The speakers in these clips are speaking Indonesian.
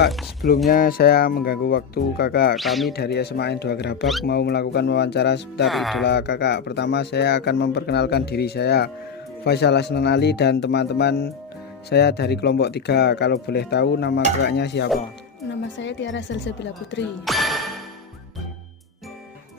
Kak, sebelumnya saya mengganggu waktu kakak. Kami dari SMA N2 Gerabak mau melakukan wawancara seputar idola kakak. Pertama, saya akan memperkenalkan diri saya, Faisal Asnan Ali, dan teman-teman saya dari kelompok 3. Kalau boleh tahu nama kakaknya siapa? Nama saya Tiara Salsabila Putri.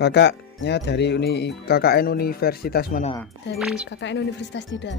Kakaknya dari KKN Universitas mana? Dari KKN Universitas Tidar.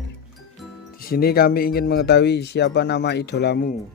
Di sini kami ingin mengetahui siapa nama idolamu.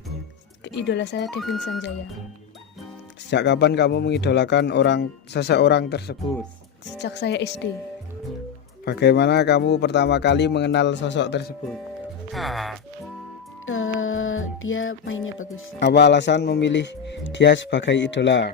Idola saya Kevin Sanjaya. Sejak kapan kamu mengidolakan seseorang tersebut? Sejak saya SD. Bagaimana kamu pertama kali mengenal sosok tersebut? Dia mainnya bagus. Apa alasan memilih dia sebagai idola?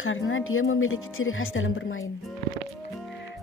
Karena dia memiliki ciri khas dalam bermain.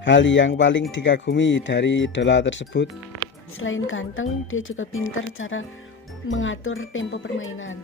Hal yang paling dikagumi dari idola tersebut? Selain ganteng, dia juga pintar cara mengatur tempo permainan.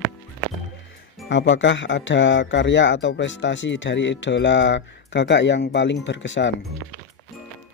Apakah ada karya atau prestasi dari idola kakak yang paling berkesan?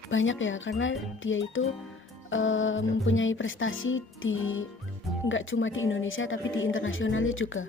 Banyak ya, karena dia itu mempunyai prestasi nggak cuma di Indonesia tapi di internasionalnya juga.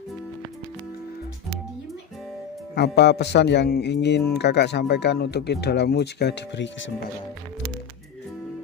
Apa pesan yang ingin kakak sampaikan untuk idolamu jika diberi kesempatan?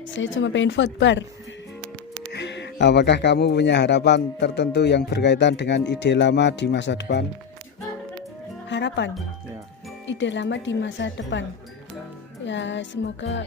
Saya cuma pengen vote bar. Apakah kamu punya harapan tertentu yang berkaitan dengan ide lama di masa depan? Harapan Ya. ide lama di masa depan, ya semoga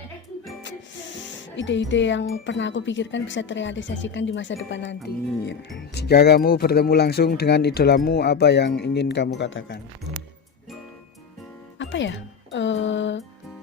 ide-ide yang pernah aku pikirkan bisa terrealisasikan di masa depan nanti. Amin. Jika kamu bertemu langsung dengan idolamu, apa yang ingin kamu katakan? Apa ya?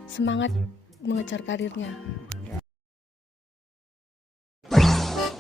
Semangat mengejar karirnya.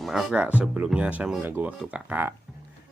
Maaf kak, sebelumnya saya mengganggu waktu kakak.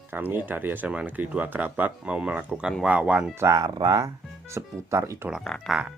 Kami dari SMA Negeri 2 Gerabak mau melakukan wawancara seputar idola kakak.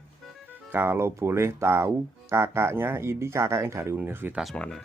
Kalau boleh tahu, kakaknya ini kakak yang dari universitas mana?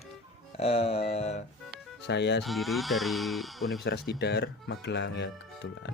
Saya sendiri dari Universitas Tidar, Magelang ya kebetulan.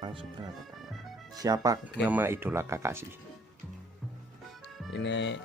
Langsung berapa kakak? Siapa nama idola kakak sih? Ini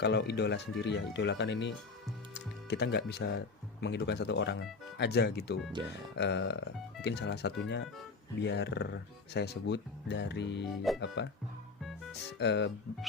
kalau idola sendiri ya, idola kan ini kita nggak bisa mengidolakan satu orang aja gitu. Ya. Mungkin salah satunya biar saya sebut dari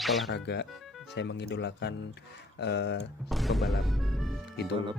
olahraga, saya mengidolakan pembalap itu. Pembalap?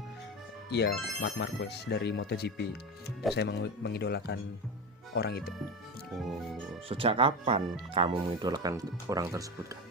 Iya, Marc Marquez dari MotoGP. Itu saya mengidolakan orang itu. Oh, sejak kapan kamu mengidolakan orang tersebut kak?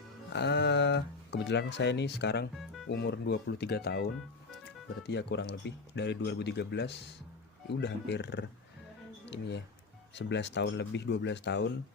Kebetulan saya nih sekarang umur 23 tahun. Berarti ya kurang lebih dari 2013 udah hampir ini ya 11 tahun lebih, 12 tahun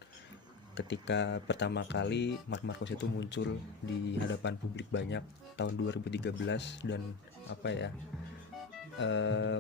ketika pertama kali Marc Marquez itu muncul di hadapan publik banyak tahun 2013 dan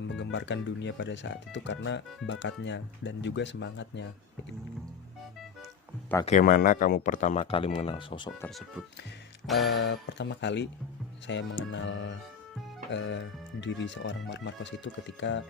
menggemparkan dunia pada saat itu karena bakatnya dan juga semangatnya. Bagaimana kamu pertama kali mengenal sosok tersebut? Pertama kali saya mengenal diri seorang Marc Marquez itu ketika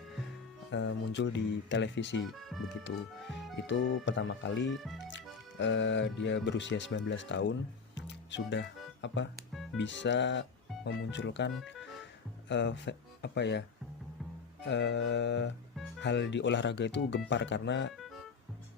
muncul di televisi begitu. Itu pertama kali dia berusia 19 tahun sudah bisa memunculkan hal di olahraga itu gempar karena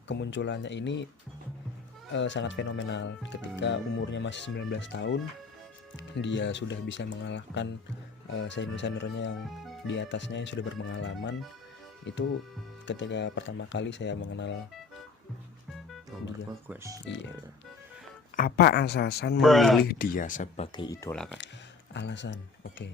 kemunculannya ini sangat fenomenal. Ketika umurnya masih 19 tahun dia sudah bisa mengalahkan senior-seniornya yang di atasnya yang sudah berpengalaman. Itu ketika pertama kali saya mengenal dia. Marquez. Iya. Apa alasan memilih dia sebagai idola kak? Alasan, oke.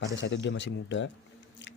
Pada saat itu dia masih muda,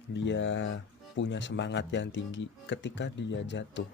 dia punya semangat yang tinggi. Ketika dia jatuh,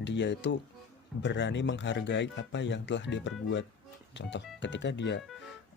dia itu berani menghargai apa yang telah dia perbuat. Contoh, ketika dia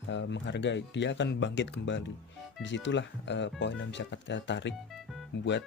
menghargai, dia akan bangkit kembali. Disitulah poin yang bisa kita tarik buat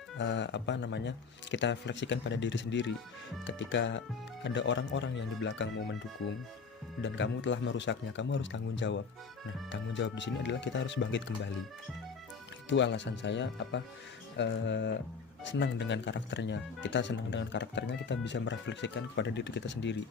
kita refleksikan pada diri sendiri. Ketika ada orang-orang yang di belakang mau mendukung dan kamu telah merusaknya, kamu harus tanggung jawab. Nah, tanggung jawab di sini adalah kita harus bangkit kembali. Itu alasan saya senang dengan karakternya. Kita senang dengan karakternya, kita bisa merefleksikan kepada diri kita sendiri.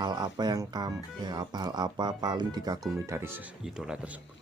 Hal apa yang hal apa paling dikagumi dari idola tersebut?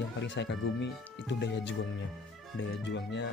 Yang paling saya kagumi itu daya juangnya. daya juangnya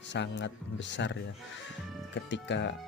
sangat besar ya. Ketika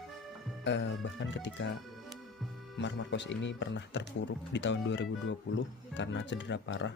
bahkan ketika Marcos ini pernah terpuruk di tahun 2020 karena cedera parah,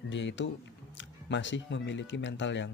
dia itu masih memiliki mental yang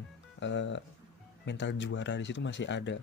mental juara di situ masih ada.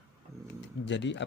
Jadi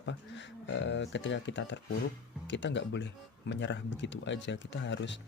ketika kita terpuruk, kita nggak boleh menyerah begitu aja. Kita harus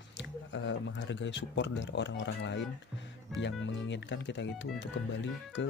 menghargai support dari orang-orang lain yang menginginkan kita itu untuk kembali ke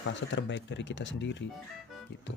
fase terbaik dari kita sendiri gitu.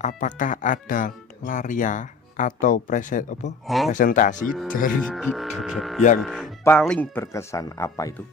Apakah ada laria atau presentasi dari idola yang paling berkesan? Apa itu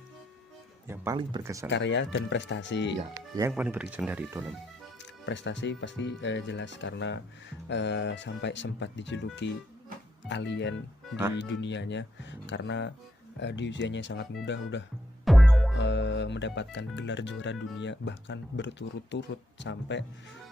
yang paling berkesan? Karya dan prestasi. Ya, yang paling berkesan dari idola. Prestasi pasti jelas karena sampai sempat dijuluki alien di dunianya karena di usianya yang sangat muda udah mendapatkan gelar juara dunia, bahkan berturut-turut sampai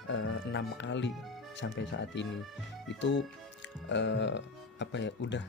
6 kali sampai saat ini. Itu udah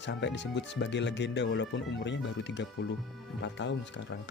sampai disebut sebagai legenda walaupun umurnya baru 34 tahun sekarang.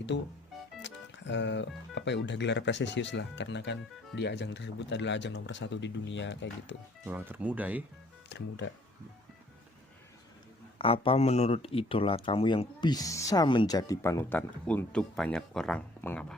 Itu udah gelar prestisius lah, karena kan di ajang tersebut adalah ajang nomor 1 di dunia kayak gitu. Memang termuda ya. Termuda. Apa menurut idola kamu yang bisa menjadi panutan untuk banyak orang? Mengapa?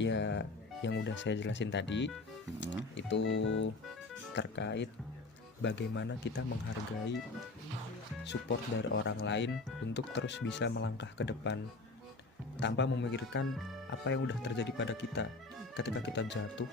Ya, yang udah saya jelasin tadi itu terkait bagaimana kita menghargai support dari orang lain untuk terus bisa melangkah ke depan tanpa memikirkan apa yang udah terjadi pada kita. Ketika kita jatuh,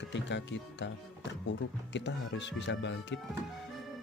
ketika kita terpuruk, kita harus bisa bangkit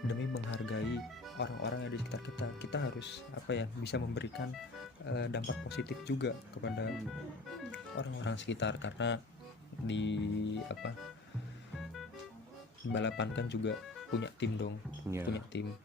demi menghargai orang-orang yang ada di sekitar kita. Kita harus bisa memberikan dampak positif juga kepada orang-orang sekitar, karena di balapan kan juga punya tim dong, punya tim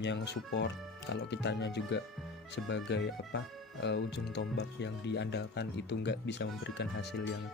yang support. Kalau kitanya juga sebagai ujung tombak yang diandalkan itu nggak bisa memberikan hasil yang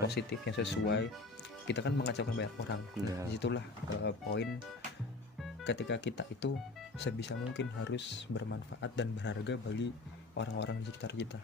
positif yang sesuai, kita kan mengacaukan banyak orang. Disitulah poin ketika kita itu sebisa mungkin harus bermanfaat dan berharga bagi orang-orang di sekitar kita.